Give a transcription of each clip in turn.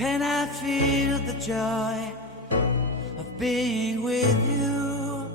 Can I feel the joy of being with you?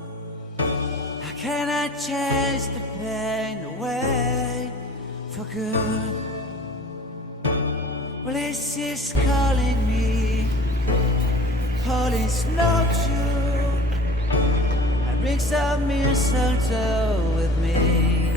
How can I chase the pain away for good? Well, this is calling me, holy snowshoe. I bring some mistletoe with me.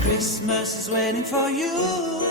Christmas is waiting for you.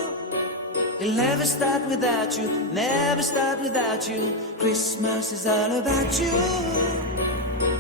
It'll never start without you, never start without you. Christmas is all about you.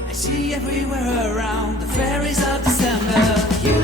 I see everywhere around the fairies of December. You,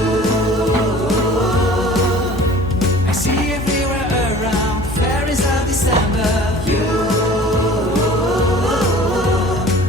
I see everywhere around the fairies of December. You,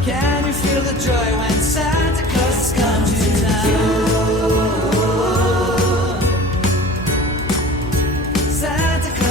can you feel the joy when Santa Claus has come to town?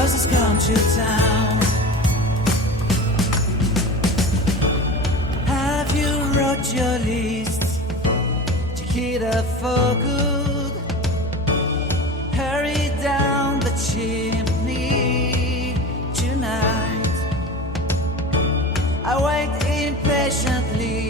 Has come to town. Have you wrote your list to get up for good? Hurry down the chimney tonight. I wait impatiently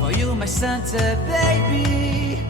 for you, my Santa baby.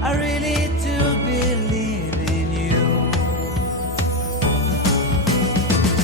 I really do believe in you.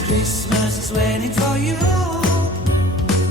Christmas is waiting for you.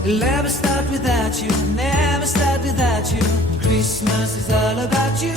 It'll never start without you, never start without you. Christmas is all about you.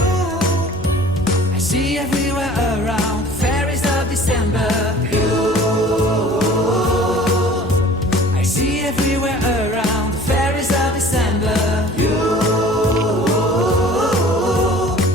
I see everywhere around the fairies of December. You, I see everywhere around the fairies of December. You,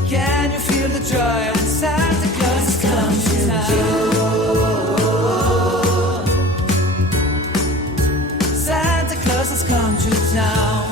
can you feel the joy when Santa Claus has come to town? Has come to town.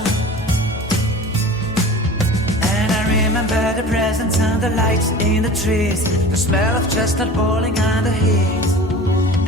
And I remember the presents and the lights in the trees, the smell of chestnut boiling on the heat.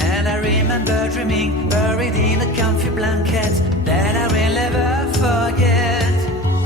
And I remember dreaming, buried in a comfy blanket that I will never forget.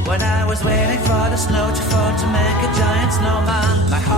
When I was waiting for the snow to fall to make a giant snowman, my heart